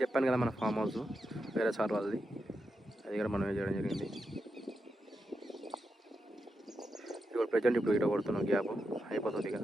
చెప్పాను కదా మన ఫామ్ హౌస్ వేరే సార్ వాళ్ళది, అది కూడా మనం చేయడం జరిగింది. ఇప్పుడు ప్రజెంట్ ఇప్పుడు ఇట కొడుతున్నాం, గ్యాప్ అయిపోతుంది ఇక.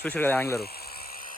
చూసారు కదా యాంగ్లరు,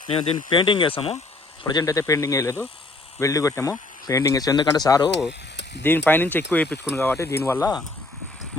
మేము దీనికి పెయింటింగ్ వేస్తాము. ప్రజెంట్ అయితే పెయింటింగ్ వేయలేదు, వెల్డి కొట్టాము, పెయింటింగ్ వేసాము. ఎందుకంటే సారు దీనిపైనుంచి ఎక్కువ వేయించుకున్నాం కాబట్టి దీనివల్ల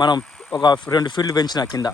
మనం ఒక 2 ఫీల్డ్ పెంచిన కింద.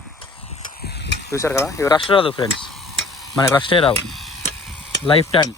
చూసారు కదా, ఇవి రష్ రాదు ఫ్రెండ్స్, మనకి రష్టే రావు లైఫ్ టైం.